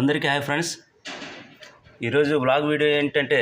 అందరికీ hi friends. ఈరోజు blog video ఏంటంటే,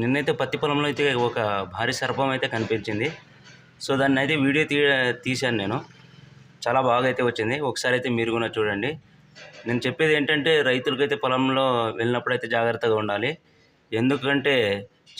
నిన్నైతే పత్తి పొలంలో అయితే ఒక భారీ సర్పం అయితే కనిపించింది. సో దాన్ని అయితే వీడియో తీశాను నేను. చాలా బాగా అయితే వచ్చింది. ఒకసారి అయితే మీరు కూడా చూడండి. నేను చెప్పేది ఏంటంటే, రైతులకైతే పొలంలో వెళ్ళినప్పుడైతే జాగ్రత్తగా ఉండాలి. ఎందుకంటే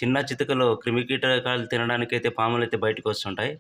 చిన్న చితుకలు క్రిమికీటకాలు తినడానికైతే పాములు అయితే బయటకు వస్తుంటాయి.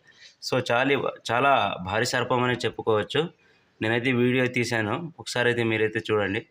సో చాలా భారీ సర్పం అని చెప్పుకోవచ్చు. నేనైతే వీడియో తీశాను. ఒకసారి అయితే మీరైతే చూడండి.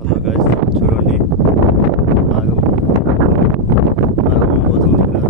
హలో గాయ్స్, చూడండి నాగం పోతుంది ఇక్కడ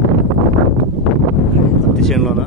పత్తి చేనులోన.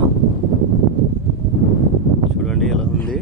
చూడండి ఎలా ఉంది.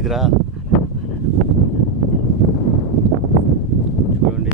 ఇదిరా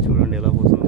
చూడండి ఎలా పోతుంది.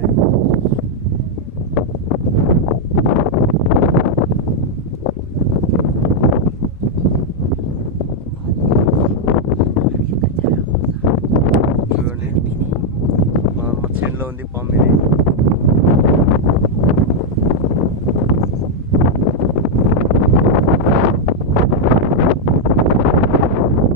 చేనులో ఉంది పాము ఇది.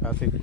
ట్రాఫిక్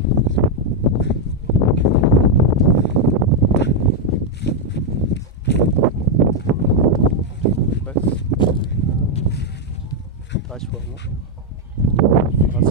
రాసిపోము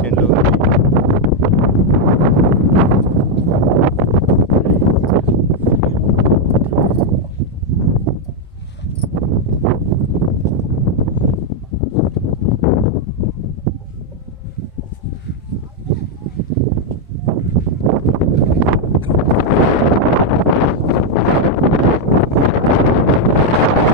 చేనులో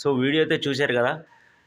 సో వీడియో అయితే చూశారు కదా.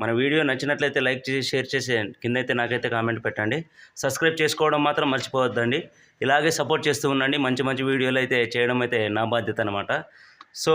మన వీడియో నచ్చినట్లయితే లైక్ చేసి షేర్ చేసి కిందైతే నాకైతే కామెంట్ పెట్టండి. సబ్స్క్రైబ్ చేసుకోవడం మాత్రం మర్చిపోవద్దండి. ఇలాగే సపోర్ట్ చేస్తూ ఉండండి. మంచి మంచి వీడియోలు అయితే చేయడం అయితే నా బాధ్యత అనమాట. సో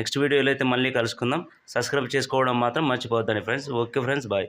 నెక్స్ట్ వీడియోలో అయితే మళ్ళీ కలుసుకుందాం. సబ్స్క్రైబ్ చేసుకోవడం మాత్రం మర్చిపోవద్దండి ఫ్రెండ్స్. Okay friends, bye.